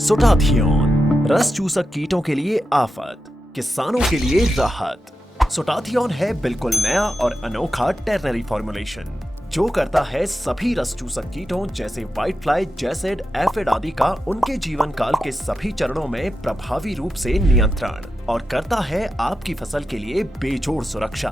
सोटाथियोन रस चूसक कीटों के लिए आफत, किसानों के लिए राहत। सोटाथियोन है बिल्कुल नया और अनोखा टेरनरी फॉर्मुलेशन जो करता है सभी रस चूसक कीटों जैसे व्हाइट फ्लाई, जैसिड, एफिड आदि का उनके जीवन काल के सभी चरणों में प्रभावी रूप से नियंत्रण और करता है आपकी फसल के लिए बेजोड़ सुरक्षा।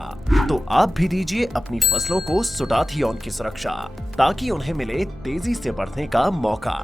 तो आप भी दीजिए अपनी फसलों को सोटाथियोन की सुरक्षा ताकि उन्हें मिले तेजी से बढ़ने का मौका।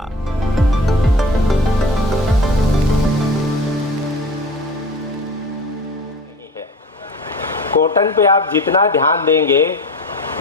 कॉटन पे आप जितना ध्यान देंगे,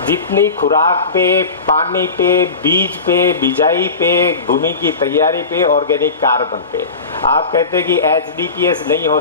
जितनी खुराक पे, पानी पे, बीज पे, बिजाई पे, भूमि की तैयारी पे, ऑर्गेनिक कार्बन पे, आप कहते हैं कि HDPS नहीं हो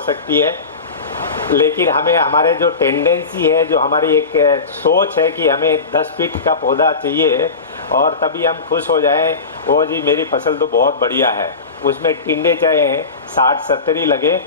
सकती है, लेकिन हमें हमारे जो टेंडेंसी है, जो हमारी एक सोच है कि हमें 10 फीट का पौधा चाहिए और तभी हम खुश हो जाएं, वो जी मेरी फसल तो बहुत बढ़िया है, उसमें टिंडे चाहे 60-70 ही लगे।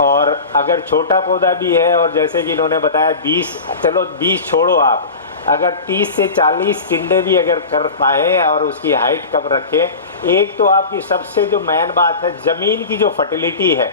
और अगर छोटा पौधा भी है और जैसे कि इन्होंने बताया 20 छोड़ो, आप अगर 30 से 40 टिंडे भी अगर कर पाए और उसकी हाइट कम रखें, एक तो आपकी सबसे जो मेन बात है, ज़मीन की जो फर्टिलिटी है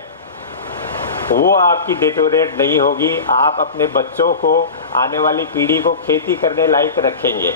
वो आपकी डिटोरेट नहीं होगी। आप अपने बच्चों को, आने वाली पीढ़ी को खेती करने लायक रखेंगे।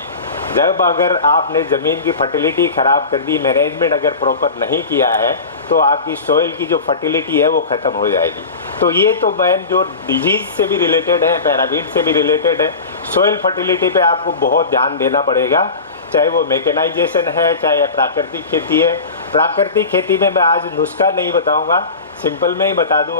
जब अगर आपने ज़मीन की फर्टिलिटी ख़राब कर दी, मैनेजमेंट अगर प्रॉपर नहीं किया है, तो आपकी सोइल की जो फर्टिलिटी है वो ख़त्म हो जाएगी। तो ये तो मैन जो डिजीज़ से भी रिलेटेड है, पैरावीट से भी रिलेटेड है, सोइल फर्टिलिटी पे आपको बहुत ध्यान देना पड़ेगा, चाहे वो मैकेनाइजेशन है, चाहे प्राकृतिक खेती है। प्राकृतिक खेती में मैं आज नुस्खा नहीं बताऊँगा, सिंपल में ही बता दूँ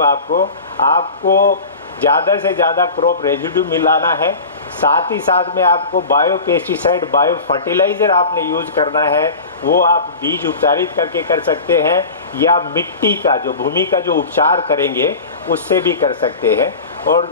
आपको ज़्यादा से ज़्यादा क्रॉप रेजिड्यू मिलाना है, साथ ही साथ में आपको बायो पेस्टिसाइड, बायो फर्टिलाइज़र आपने यूज करना है। वो आप बीज उपचारित करके कर सकते हैं या मिट्टी का जो भूमि का जो उपचार करेंगे उससे भी कर सकते हैं। और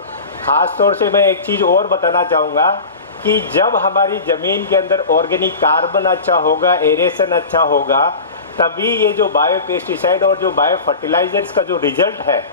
ख़ास तौर से मैं एक चीज़ और बताना चाहूँगा कि जब हमारी ज़मीन के अंदर ऑर्गेनिक कार्बन अच्छा होगा, एरेशन अच्छा होगा, तभी ये जो बायो पेस्टिसाइड और जो बायो फर्टिलाइज़र्स का जो रिजल्ट है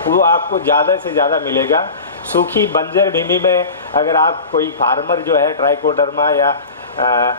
वो आपको ज़्यादा से ज़्यादा मिलेगा। सूखी बंजर भूमि में अगर आप कोई फार्मर जो है ट्राइकोडर्मा या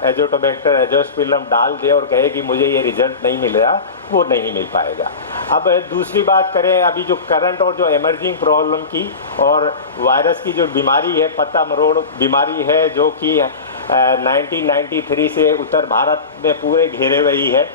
एजोटोबैक्टर, एजोस्पिलम डाल दे और कहे कि मुझे ये रिजल्ट नहीं मिल रहा, वो नहीं मिल पाएगा। अब दूसरी बात करें अभी जो करंट और जो इमर्जिंग प्रॉब्लम की और वायरस की जो बीमारी है, पत्ता मरोड़ बीमारी है, जो कि 1993 से उत्तर भारत में पूरे घेरे हुई है,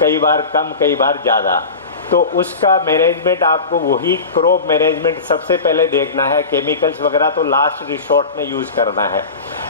कई बार कम कई बार ज़्यादा। तो उसका मैनेजमेंट आपको वही क्रॉप मैनेजमेंट सबसे पहले देखना है। केमिकल्स वगैरह तो लास्ट रिसोर्ट में यूज़ करना है।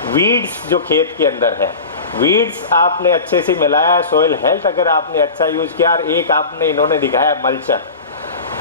वीड्स जो खेत के अंदर है, वीड्स आपने अच्छे से मिलाया, सॉइल हेल्थ अगर आपने अच्छा यूज़ किया, और एक आपने इन्होंने दिखाया मल्चर,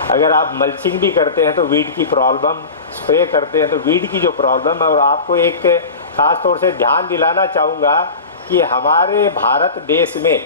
अगर आप मल्चिंग भी करते हैं तो वीड की प्रॉब्लम, स्प्रे करते हैं तो वीड की जो प्रॉब्लम है। और आपको एक ख़ास तौर से ध्यान दिलाना चाहूँगा कि हमारे भारत देश में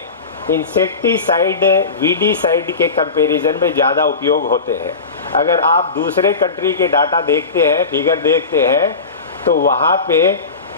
इंसेक्टिसाइड वीडीसाइड के कंपैरिजन में ज़्यादा उपयोग होते हैं। अगर आप दूसरे कंट्री के डाटा देखते हैं, फिगर देखते हैं, तो वहाँ पे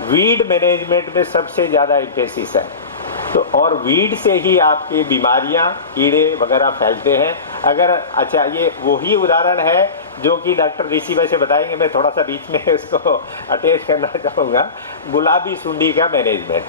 वीड मैनेजमेंट में सबसे ज़्यादा एम्फेसिस है। तो और वीड से ही आपकी बीमारियाँ, कीड़े वगैरह फैलते हैं। अगर अच्छा, ये वही उदाहरण है जो कि डॉक्टर ऋषि भाई से बताएंगे, मैं थोड़ा सा बीच में उसको अटैच करना चाहूँगा। गुलाबी सुंडी का मैनेजमेंट,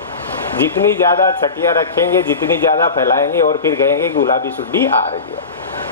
जितनी ज़्यादा छटियाँ रखेंगे, जितनी ज़्यादा फैलाएंगे और फिर कहेंगे गुलाबी सुंडी आ रही है,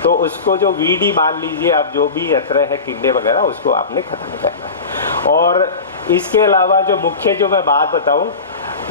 तो उसको जो वीडी मान लीजिए आप, जो भी अतरे हैं कीड़े वगैरह, उसको आपने ख़त्म करना है। और इसके अलावा जो मुख्य जो मैं बात बताऊं,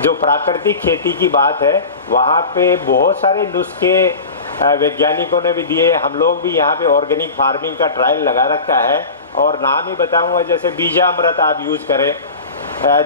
जो प्राकृतिक खेती की बात है, वहाँ पे बहुत सारे नुस्खे वैज्ञानिकों ने भी दिए। हम लोग भी यहाँ पे ऑर्गेनिक फार्मिंग का ट्रायल लगा रखा है और नाम ही बताऊँगा, जैसे बीजामृत आप यूज़ करें,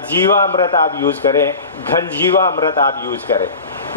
जीवामृत आप यूज़ करें, घनजीवामृत आप यूज़ करें।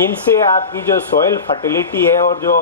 इनसे आपकी जो सॉइल फर्टिलिटी है और जो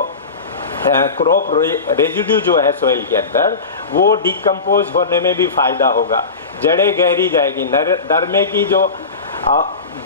क्रॉप रेजिड्यू जो है सॉइल के अंदर, वो डिकम्पोज होने में भी फ़ायदा होगा। जड़ें गहरी जाएगी, नरमे की जो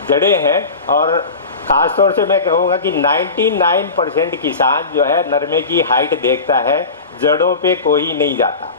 जड़ें हैं, और ख़ास तौर से मैं कहूँगा कि 99% किसान जो है नरमे की हाइट देखता है, जड़ों पे कोई नहीं जाता।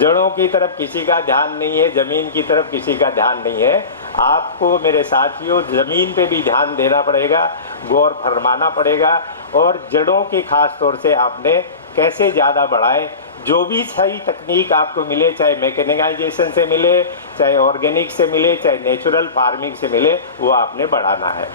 जड़ों की तरफ किसी का ध्यान नहीं है, ज़मीन की तरफ किसी का ध्यान नहीं है। आपको मेरे साथियों ज़मीन पे भी ध्यान देना पड़ेगा, गौर फरमाना पड़ेगा, और जड़ों की ख़ास तौर से आपने कैसे ज़्यादा बढ़ाएं। जो भी सही तकनीक आपको मिले, चाहे मैकेनाइजेशन से मिले, चाहे ऑर्गेनिक से मिले, चाहे नेचुरल फार्मिंग से मिले, वो आपने बढ़ाना है।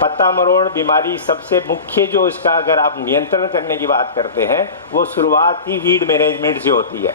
पत्ता मरोड़ बीमारी सबसे मुख्य जो इसका अगर आप नियंत्रण करने की बात करते हैं वो शुरुआत ही वीड मैनेजमेंट से होती है।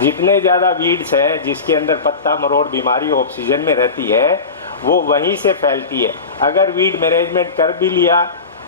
जितने ज़्यादा वीड्स हैं जिसके अंदर पत्ता मरोड़ बीमारी ऑक्सीजन में रहती है वो वहीं से फैलती है। अगर वीड मैनेजमेंट कर भी लिया,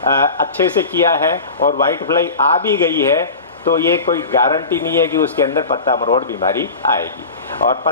अच्छे से किया है और वाइट फ्लाई आ भी गई है तो ये कोई गारंटी नहीं है कि उसके अंदर पत्ता मरोड़ बीमारी आएगी। और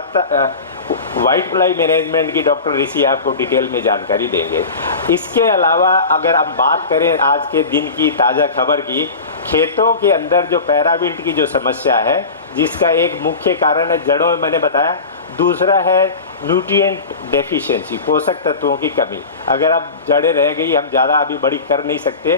वाइट फ्लाई मैनेजमेंट की डॉक्टर ऋषि आपको डिटेल में जानकारी देंगे। इसके अलावा अगर हम बात करें आज के दिन की ताज़ा खबर की, खेतों के अंदर जो पैराविल्ट की जो समस्या है जिसका एक मुख्य कारण है जड़ों में मैंने बताया, दूसरा है न्यूट्रिएंट डेफिशिएंसी, पोषक तत्वों की कमी। अगर अब जड़ें रह गई, हम ज़्यादा अभी बड़ी कर नहीं सकते।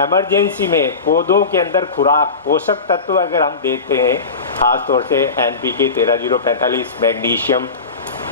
इमरजेंसी में पौधों के अंदर खुराक पोषक तत्व अगर हम देते हैं, खासतौर से NPK 13-045, मैग्नीशियम,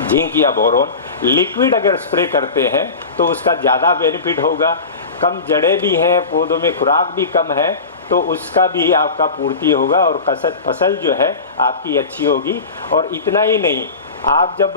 जिंक या बोरोन, लिक्विड अगर स्प्रे करते हैं तो उसका ज़्यादा बेनिफिट होगा। कम जड़ें भी हैं, पौधों में खुराक भी कम है तो उसका भी आपका पूर्ति होगा और फसल जो है आपकी अच्छी होगी। और इतना ही नहीं, आप जब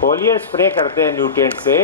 फोलियर स्प्रे करते हैं न्यूट्रिएंट से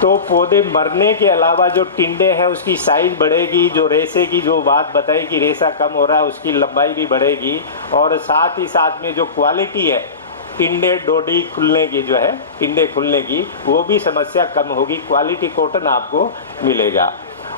तो पौधे मरने के अलावा जो टिंडे हैं उसकी साइज बढ़ेगी, जो रेशे की जो बात बताई कि रेशा कम हो रहा है उसकी लंबाई भी बढ़ेगी, और साथ ही साथ में जो क्वालिटी है टिंडे डोडी खुलने की जो है, टिंडे खुलने की वो भी समस्या कम होगी, क्वालिटी कॉटन आपको मिलेगा।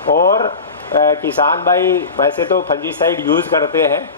और किसान भाई वैसे तो फंजीसाइड यूज़ करते हैं,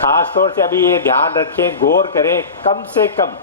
ख़ास तौर से अभी ये ध्यान रखें, गौर करें, कम से कम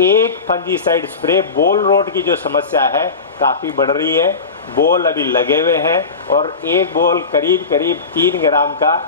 एक फंजीसाइड स्प्रे। बोल रोड की जो समस्या है काफ़ी बढ़ रही है, बोल अभी लगे हुए हैं और एक बोल करीब करीब 3 ग्राम का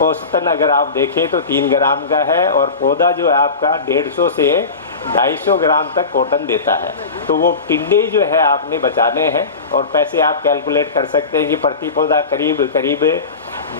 औसतन अगर आप देखें तो 3 ग्राम का है, और पौधा जो है आपका 150 से 250 ग्राम तक कॉटन देता है। तो वो टिंडे जो है आपने बचाने हैं और पैसे आप कैलकुलेट कर सकते हैं कि प्रति पौधा करीब करीब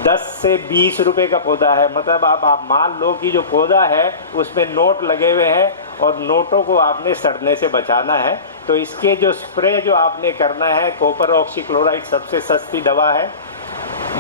10 से 20 रुपए का पौधा है। मतलब आप मान लो कि जो पौधा है उसमें नोट लगे हुए हैं और नोटों को आपने सड़ने से बचाना है। तो इसके जो स्प्रे जो आपने करना है, कॉपर ऑक्सीक्लोराइड सबसे सस्ती दवा है,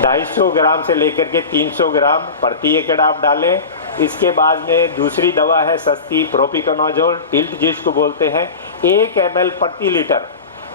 250 ग्राम से लेकर के 300 ग्राम प्रति एकड़ आप डालें। इसके बाद में दूसरी दवा है सस्ती, प्रोपिकोनोजोल टिल्ट जिसको बोलते हैं, 1 ml प्रति लीटर,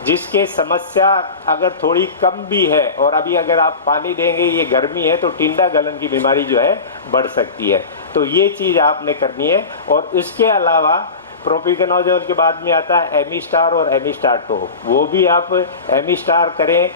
जिसके समस्या अगर थोड़ी कम भी है और अभी अगर आप पानी देंगे, ये गर्मी है तो टिंडा गलन की बीमारी जो है बढ़ सकती है। तो ये चीज़ आपने करनी है। और इसके अलावा प्रोपिकोनोजोल के बाद में आता है एमिस्टार और एमिस्टार टॉप, वो भी आप एमिस्टार करें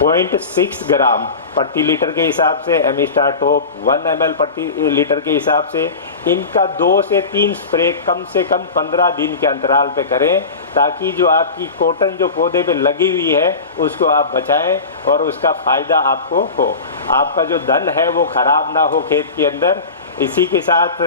0.6 ग्राम प्रति लीटर के हिसाब से, एमिस्टार टॉप 1 ml प्रति लीटर के हिसाब से। इनका 2 से 3 स्प्रे कम से कम 15 दिन के अंतराल पे करें, ताकि जो आपकी कॉटन जो पौधे पे लगी हुई है उसको आप बचाएं और उसका फ़ायदा आपको हो, आपका जो धन है वो ख़राब ना हो खेत के अंदर। इसी के साथ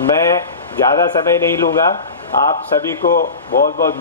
मैं ज़्यादा समय नहीं लूँगा, आप सभी को बहुत बहुत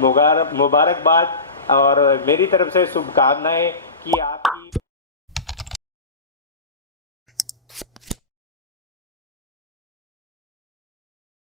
मुबारकबाद और मेरी तरफ से शुभकामनाएं कि आप